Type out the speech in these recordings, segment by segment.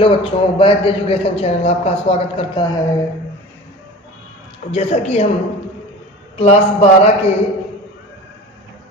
Hello बच्चों, वैद्य education channel आपका स्वागत करता है। जैसा कि हम क्लास 12 के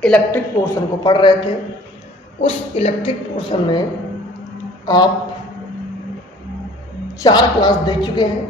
इलेक्ट्रिक पोर्शन को पढ़ रहे थे, उस इलेक्ट्रिक पोर्शन में आप 4 क्लास देख चुके हैं,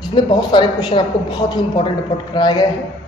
जिसमें बहुत सारे क्वेश्चन आपको बहुत ही इंपॉर्टेंट रिपोर्ट कराए गए हैं।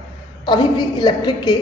अभी भी इलेक्ट्रिक के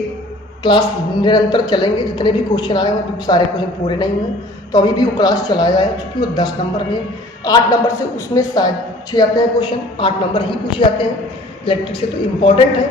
क्लास निरंतर चलेंगे। जितने भी क्वेश्चन आए हैं अभी सारे क्वेश्चन पूरे नहीं हुए, तो अभी भी वो क्लास चलाया जाए, क्योंकि वो 10 नंबर में 8 नंबर से उसमें शायद पूछे जाते हैं क्वेश्चन, 8 नंबर ही पूछे जाते हैं। इलेक्ट्रिक से तो इम्पॉर्टेंट है,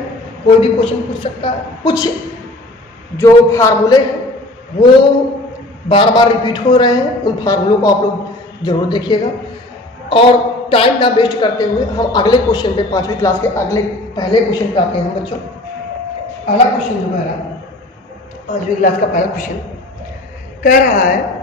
कोई भी क्वेश्चन पूछ सकता है। कुछ जो फार्मूले हैं वो बार बार रिपीट हो रहे हैं, उन फार्मूलों को आप लोग जरूर देखिएगा। और टाइम ना वेस्ट करते हुए हम अगले क्वेश्चन पे, 5वीं क्लास के पहले क्वेश्चन पे आते हैं बच्चों। पहला क्वेश्चन जो कह रहा है, 5वीं क्लास का पहला क्वेश्चन कह रहा है,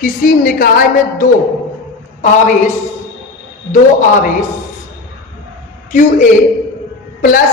किसी निकाय में दो आवेश QA प्लस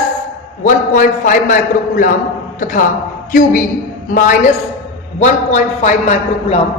1.5 माइक्रोकूलाम तथा QB माइनस 1.5 माइक्रोकूलाम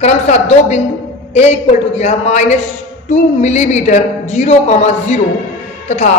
क्रमशः दो बिंदु A इक्वल टू दिया -2 मिलीमीटर 0,0 तथा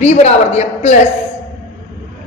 B बराबर दिया प्लस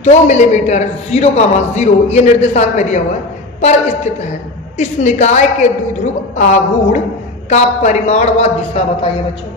2 मिलीमीटर 0,0, ये निर्देशांक में दिया हुआ है, पर स्थित है। इस निकाय के द्विध्रुव आघूर्ण का परिमाण व दिशा बताइए बच्चों।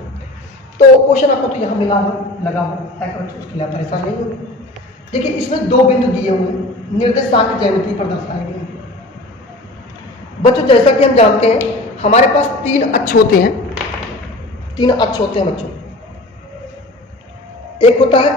तो क्वेश्चन आपको तो यहाँ मिला लगा हुआ है बच्चों, उसके लिए परेशान नहीं होंगे। देखिए, इसमें 2 बिंदु दिए हुए हैं, निर्देशांक ज्यामिति पर दर्शाए गए हैं बच्चों। जैसा कि हम जानते हैं, हमारे पास 3 अक्ष होते हैं, 3 अक्ष होते हैं बच्चों। एक होता है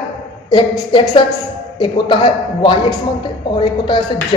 x अक्ष, एक होता है y एक्स मानते हैं, और एक होता है ऐसे z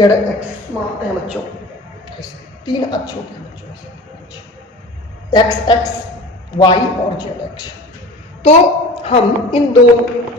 एक्स मानते हैं बच्चों। ऐसे 3 अक्ष होते हैं बच्चों, ऐसे x एक्स, y और z एक्स। तो हम इन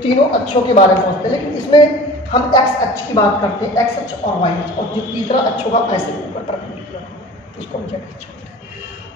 तीनों अक्षों के बारे में समझते हैं, लेकिन इसमें हम x अक्ष की बात करते हैं, x अक्ष और y अक्ष, और जो तीसरा अक्ष होगा ऐसे ऊपर परपेंडिकुलर, उसको हम z अक्ष बोलते हैं।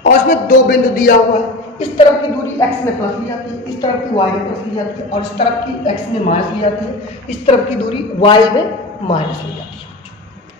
और इसमें 2 बिंदु दिया हुआ है, इस तरफ की दूरी x में प्लस ली जाती है, इस तरफ की y में प्लस ली जाती है, और इस तरफ की x में माइनस ली जाती है, इस तरफ की दूरी y में माइनस ली जाती है।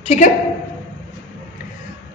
ठीक है,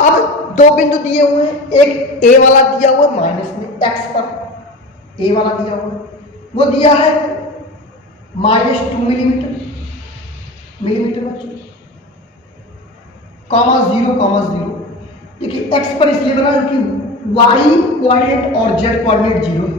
अब 2 बिंदु दिए हुए हैं, एक A वाला दिया हुआ है माइनस में, x पर A वाला दिया हुआ है, वो दिया है -2 मिलीमीटर बच्चों, (0,0). देखिए, x पर इसलिए बना क्योंकि y कोऑर्डिनेट और z कोऑर्डिनेट 0 है।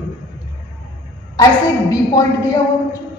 ऐसे एक B पॉइंट दिया हुआ बच्चों,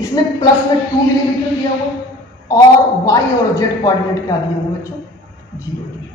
इसमें प्लस में 2 मिलीमीटर दिया हुआ, और y और z कोऑर्डिनेट क्या दिया हुआ बच्चों, 0 दिया।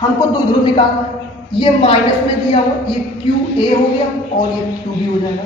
हमको द्विध्रुव निकालना है, ये माइनस में दिया हुआ, ये QA हो गया और ये QB हो जाएगा।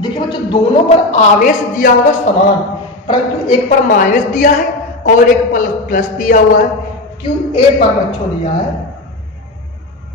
देखिए बच्चों, दोनों पर आवेश दिया होगा समान, परंतु एक पर माइनस दिया है और एक पर प्लस दिया हुआ है। QA पर बच्चों दिया है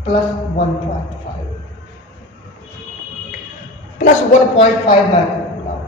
प्लस 1.5 माइक्रोकूलाम,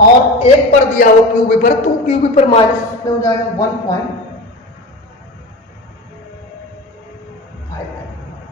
और एक पर दिया हो QB पर, तो QB पर माइनस में हो जाएगा 1.5।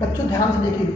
बच्चों ध्यान से देखिए,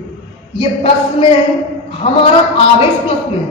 ये प्लस में है, हमारा आवेश प्लस में है,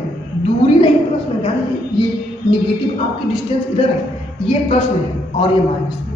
दूरी नहीं प्लस में। ध्यान दीजिए, ये निगेटिव आपकी डिस्टेंस इधर है, ये प्लस में है और ये माइनस में है।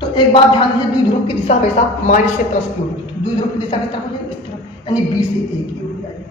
तो एक बात ध्यान दीजिए, द्विध्रुव की दिशा हमेशा माइनस से प्लस की होगी, तो द्विध्रुव की दिशा किस तरफ हो जाएगी, इस तरफ, यानी B से A की हो जाएगी।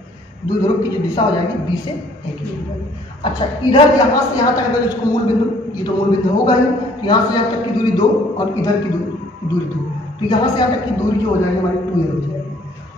द्विध्रुव की जो दिशा हो जाएगी B से A की हो जाएगी। अच्छा, इधर यहाँ से यहाँ तक अगर इसको मूल बिंदु, ये तो मूल बिंदु होगा ही, तो यहाँ से यहाँ तक की दूरी 2 और इधर की दूरी 2, तो यहाँ से यहाँ तक की दूरी जो हो जाएगी हमारी 2L हो जाएगी।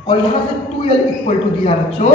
और यहाँ से 2L इक्वल टू दिया बच्चों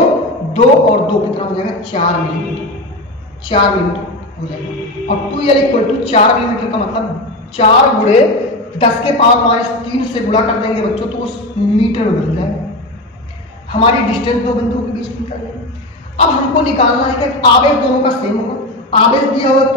2 और 2 कितना हो जाएगा, 4 मिलीमीटर, 4 मिलीमीटर हो जाएगा। और 2L इक्वल टू 4 मिलीमीटर का मतलब 4 गुणे 10 के पावर -3 से गुणा कर देंगे बच्चों, तो उस मीटर में बदल जाएगा। हमारी डिस्टेंस 2 बिंदुओं के बीच की निकाल लेंगे। अब हमको निकालना है कि आवेश दोनों का सेम होगा। आवेश दिया हुआ Q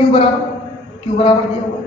बराबर दिया हुआ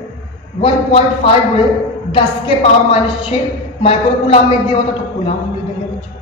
1.5 गुणे 10 के पावर -6 माइक्रोकूलाम में दिया होता, तो कूलाम में दे देंगे बच्चों।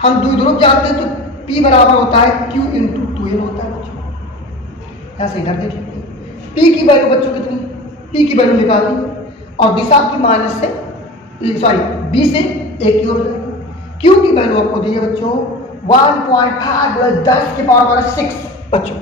हम द्विध्रुव जानते हैं, तो P बराबर होता है Q × 2L होता है बच्चों। ऐसे इधर देखिए, P की वैल्यू बच्चों कितनी, P की वैल्यू निकाल दी, और दिशा की माइनस से B से A की ओर जाएगी। Q की वैल्यू आपको दी है बच्चों 1.5 10 के पावर -6 बच्चों,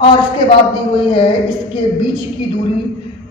और इसके बाद दी हुई है इसके बीच की दूरी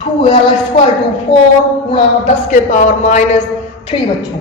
2l² 4 गुणा 10 के पावर माइनस 3 बच्चों।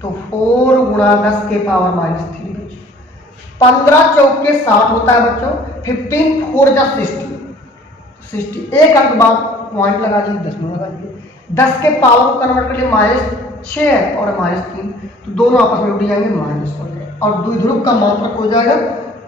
तो 4 गुणा 10 के पावर माइनस 3 बच्चों। 15 चौके 60 होता है बच्चों। 15 4 जा 60। एक अंक बाद पॉइंट लगा लीजिए, 10 में लगा लीजिए। 10 के पावर को कन्वर्ट कर लिए -6 और -3, तो दोनों आपस में उठ जाएंगे, माइनस हो जाएगा। और द्विध्रुव का मात्रक हो जाएगा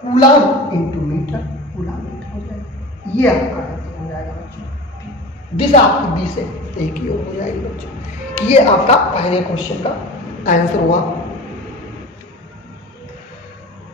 coulomb into metre, coulomb metre हो जाएगा। ये आपका आंसर हो जाएगा बच्चों। दिशा आपकी बी से एक ही हो जाएगी बच्चों। ये आपका पहले क्वेश्चन का आंसर हुआ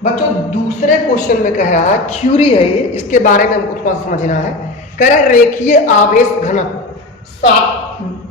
बच्चों। दूसरे क्वेश्चन में कह रहा है, थ्योरी है ये, इसके बारे में हमको थोड़ा समझना है। कह रहा है रेखीय आवेश घनत्व।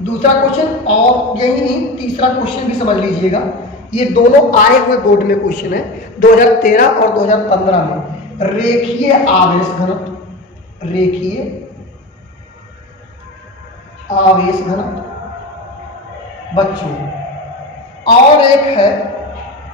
दूसरा क्वेश्चन और यही नहीं, तीसरा क्वेश्चन भी समझ लीजिएगा। ये दोनों आए हुए बोर्ड में क्वेश्चन है 2013 और 2015 में। रेखीय आवेश घनत्व, रेखीय आवेश घनत्व बच्चों, और एक है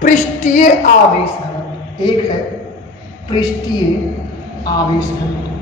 पृष्ठीय आवेश घनत्व, एक है पृष्ठीय आवेश घनत्व।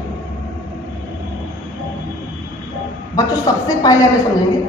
बच्चों सबसे पहले हमें समझेंगे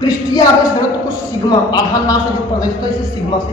पृष्ठीय आवेश घनत्व को सिग्मा, आधार नाम से जो प्रदर्शित होता है इसे सिग्मा से,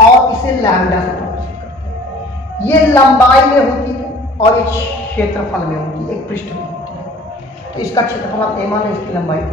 और इसे लैम्डा से प्रदर्शित करते हैं। ये लंबाई में होती है और एक क्षेत्रफल में होती है, एक पृष्ठ में होती है। तो इसका क्षेत्रफल आप a माने, इसकी लंबाई है।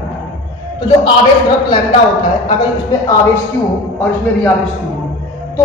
तो जो आवेश घनत्व लैम्डा होता है, अगर इसमें आवेश q हो और इसमें भी आवेश q हो, तो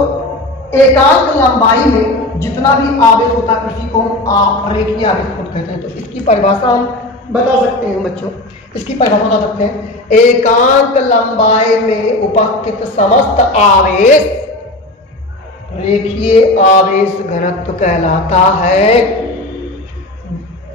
एकांक लंबाई में जितना भी आवेश होता है उसी को हम रेखीय आवेश घनत्व कहते हैं। तो इसकी परिभाषा हम बता सकते हैं बच्चों, इसकी परिभाषा बता सकते हैं। एकांक लंबाई में उपस्थित समस्त आवेश रेखीय आवेश घनत्व कहलाता है।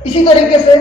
इसी तरीके से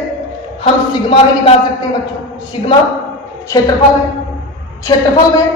हम सिग्मा भी निकाल सकते हैं बच्चों। सिग्मा क्षेत्रफल है, क्षेत्रफल में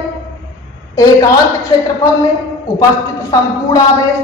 एकांक क्षेत्रफल में उपस्थित संपूर्ण आवेश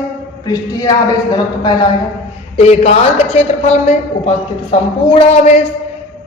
पृष्ठीय आवेश घनत्व कहलाएगा। एकांक क्षेत्रफल में उपस्थित संपूर्ण आवेश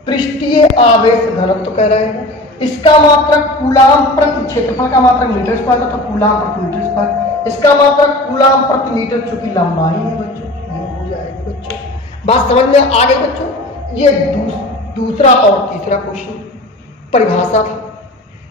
पृष्ठीय आवेश घनत्व कहलाएगा। इसका मात्रक कूलाम प्रति, क्षेत्रफल का मात्रक मीटर स्क्वायर था, कूलाम प्रति मीटर स्क्वायर। इसका मात्रक कूलाम प्रति मीटर, चूंकि लंबाई है बच्चों, ये हो जाएगा बच्चों। बात समझ में आ गई बच्चों। ये दूसरा और तीसरा क्वेश्चन परिभाषा था,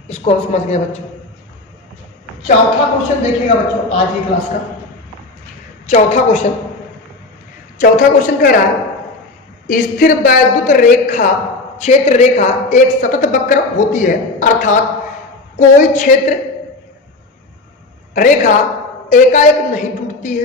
इसको हम समझ गए बच्चों। चौथा क्वेश्चन देखिएगा बच्चों, आज की क्लास का चौथा क्वेश्चन कह रहा है स्थिर वैद्युत रेखा, क्षेत्र रेखा एक सतत वक्र होती है, अर्थात कोई क्षेत्र रेखा एकाएक नहीं टूटती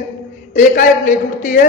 है,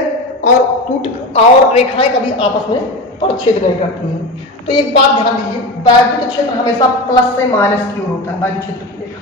और रेखाएं कभी आपस में परछेद नहीं करती हैं। तो एक बात ध्यान दीजिए, वैद्युत क्षेत्र हमेशा प्लस से माइनस की ओर होता है। वैद्युत क्षेत्र की रेखा,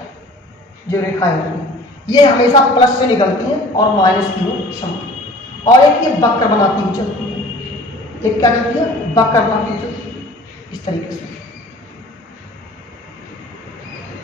जो रेखाएं होती हैं ये हमेशा प्लस से निकलती हैं और माइनस की ओर चलती है। और एक ये वक्र बनाती हुई चलती है, एक क्या करती है, वक्र बनाती है इस तरीके से।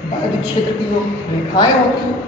वैद्युत क्षेत्र की जो रेखाएं होती हैं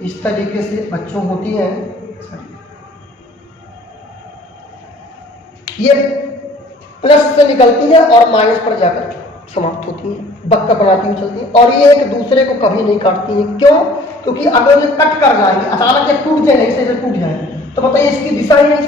इस तरीके से बच्चों होती हैं। ये प्लस से निकलती है और माइनस पर जाकर समाप्त होती हैं, वक्र बनाती हुई चलती हैं, और ये एक दूसरे को कभी नहीं काटती हैं। क्यों? क्योंकि अगर ये कट कर जाएंगे, अचानक ये टूट जाए, ऐसे टूट जाए, तो बताइए इसकी दिशा ही नहीं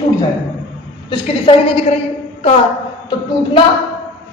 टूट जाएगी, तो इसकी दिशा ही नहीं दिख रही है कहाँ, तो टूटना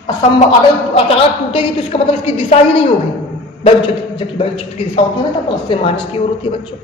असंभव। अगर अचानक टूटेगी तो इसका मतलब इसकी दिशा ही नहीं होगी वैद्युत क्षेत्र, जबकि वैद्युत क्षेत्र की दिशा होती है ना, तो प्लस से माइनस की ओर होती है बच्चों।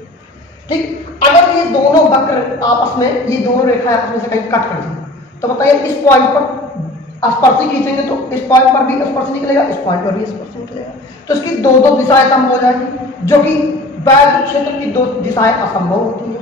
ठीक, अगर ये दोनों वक्र आपस में, ये दोनों रेखाएं आपस में से कहीं कट कर जाए, तो बताइए इस पॉइंट पर स्पर्शी खींचेंगे तो इस पॉइंट पर भी स्पर्श निकलेगा, इस पॉइंट पर भी स्पर्श निकलेगा, तो इसकी दो दिशाएं असंभव हो जाएंगी, जो कि वैद्युत क्षेत्र की दो दिशाएं असंभव होती हैं।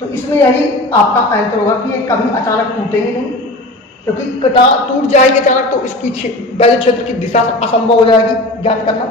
तो इसमें यही आपका आंसर होगा कि ये कभी अचानक टूटेंगे नहीं, क्योंकि टूट जाएंगे अचानक तो इसकी वैद्युत क्षेत्र की दिशा असंभव हो जाएगी ज्ञात करना।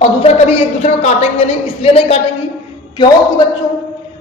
और दूसरा, कभी एक दूसरे को काटेंगे नहीं, इसलिए नहीं काटेंगी क्योंकि बच्चों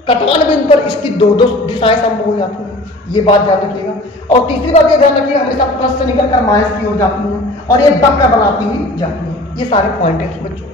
कटान बिंदु पर इसकी दो दिशाएं संभव हो जाती हैं, ये बात ध्यान रखिएगा। और तीसरी बात ये ध्यान रखिएगा, हमेशा प्लस से निकलकर माइनस की ओर जाती हैं और ये वक्र बनाती हुई जाती हैं। ये सारे पॉइंट है बच्चों।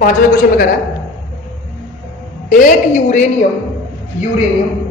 पांचवें क्वेश्चन में कह रहा है एक यूरेनियम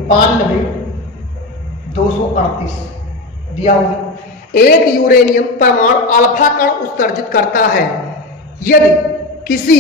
92 238 दिया हुआ, एक यूरेनियम परमाणु अल्फा कण उत्सर्जित करता है। यदि किसी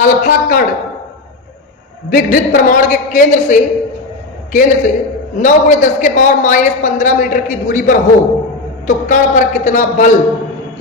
अल्फा कण विघटित परमाणु के केंद्र से 9 गुणे 10 के पावर माइनस 15 मीटर की दूरी पर हो तो कण पर कितना बल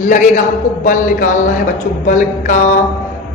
लगेगा। हमको बल निकालना है बच्चों, बल का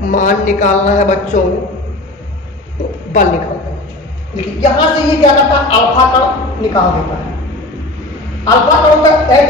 मान निकालना है बच्चों, तो बल निकालना है। देखिए यहां से ये क्या करता है, अल्फा कण निकाल देता है। अल्फा कण होता है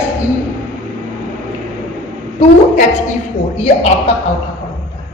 He2He4, ये आपका अल्फा कण होता है।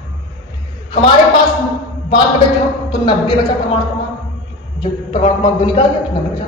हमारे पास 92 था तो 90 बचा परमाणु क्रमांक, जब परमाणु क्रमांक 2 निकाल दिया तो 90 बचा,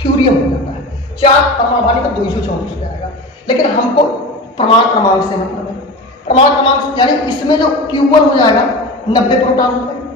थ्योरियम हो जाता है। 4 परमाणु भारी का 234 हो जाएगा। लेकिन हमको परमाणु क्रमांक से मतलब है, परमाणु क्रमांक यानी इसमें जो Q1 हो जाएगा 90 प्रोटॉन हो जाएगा,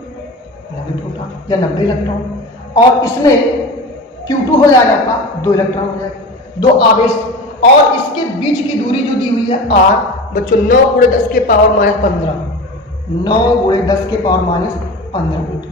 90 प्रोटॉन या 90 इलेक्ट्रॉन, और इसमें Q2 हो जाएगा आपका 2 इलेक्ट्रॉन हो जाएगा, 2 आवेश, और इसके बीच की दूरी जो दी हुई है r बच्चों 9 गुणे 10 के पावर माइनस 15, 9 गुणे 10 के पावर माइनस 15 मीटर,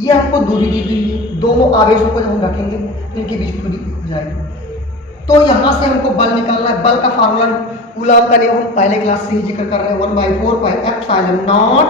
ये हमको दूरी दी हुई है। दोनों आवेशों को जब हम रखेंगे तो इनके बीच दूरी हो जाएगी। तो यहाँ से हमको बल निकालना है। बल का फार्मूला कूलॉम का नियम हम पहले क्लास से ही जिक्र कर रहे हैं, 1/4 pi epsilon not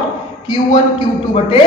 Q1 Q2 बटे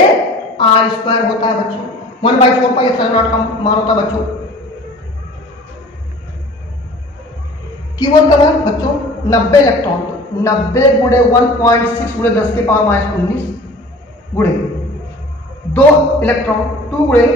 R स्क्वायर होता है बच्चों। 1/4 पाई एप्सिलॉन नॉट का मान होता है बच्चों Q1 का मान बच्चों 90 इलेक्ट्रॉन, तो 90 गुणे 1.6 गुणे 10 के पावर माइनस 19 गुणे 2 इलेक्ट्रॉन 2 गुणे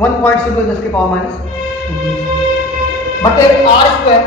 1.6 गुणे 10 के पावर माइनस 19 बटे R स्क्वायर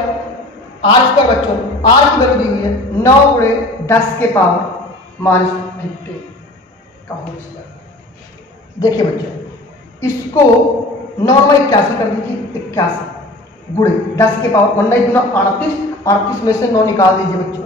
बच्चों, R की वैल्यू दी हुई है 9 गुणे 10 के पावर माइनस 50 का होल स्क्वायर। देखिए बच्चों इसको 9 में 81 कर दीजिए, 81 गुणे 10 के पावर 19 गुना 38, 38 में से 9 निकाल दीजिए बच्चों।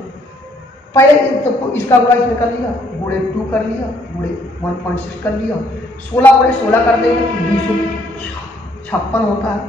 पहले सबको इसका गुणा इसमें कर लिया, गुणे 2 कर लिया, गुणे 1.6 कर लिया, 16 गुणे 16 कर देंगे तो 256 होता है,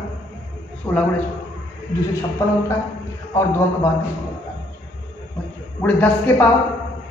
16 गुणे 256 होता है, और 2 के बाद 20 होता है। गुणे 10 के पावर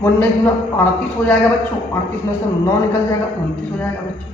19 गुना 38 हो जाएगा बच्चों, 38 में से 9 निकल जाएगा 29 हो जाएगा बच्चों।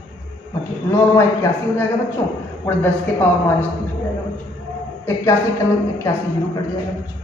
9 9 81 हो जाएगा बच्चों, गुणे 10 के पावर माइनस 30 हो जाएगा बच्चों। 81 का 81 जीरो कट जाएगा बच्चों।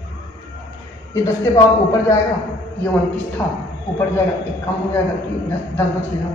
ये 10 के पावर ऊपर जाएगा, ये 29 था ऊपर जाएगा, एक कम हो जाएगा तो 10 बचेगा।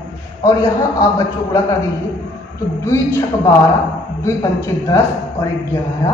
और यहाँ आप बच्चों गुणा कर दीजिए तो 2 छक 12, 2 पंचे 10 और 11,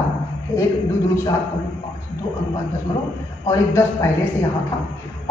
1 2 दूनी 4 और 5, 2 अनुपात 10 बनो, और एक 10 पहले से यहाँ था,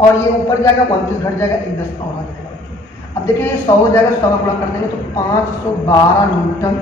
और ये ऊपर जाएगा 29 घट जाएगा, एक 10 और आ जाएगा बच्चों। अब देखिए ये 100 हो जाएगा, 100 का गुणा कर देंगे तो 512 न्यूटन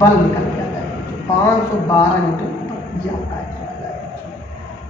बल निकल के आ जाएगा बच्चों। 512 न्यूटन ये आपका आंसर आ जाएगा बच्चों।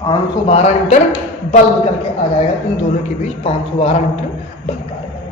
512 न्यूटन बल निकल के आ जाएगा, इन दोनों के बीच 512 न्यूटन बल का आ जाएगा।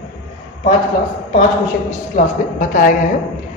5 क्वेश्चन इस क्लास में बताए गए हैं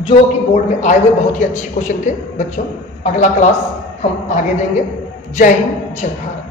जो कि बोर्ड में आए हुए बहुत ही अच्छे क्वेश्चन थे बच्चों। अगला क्लास हम आगे देंगे। जय हिंद, जय भारत।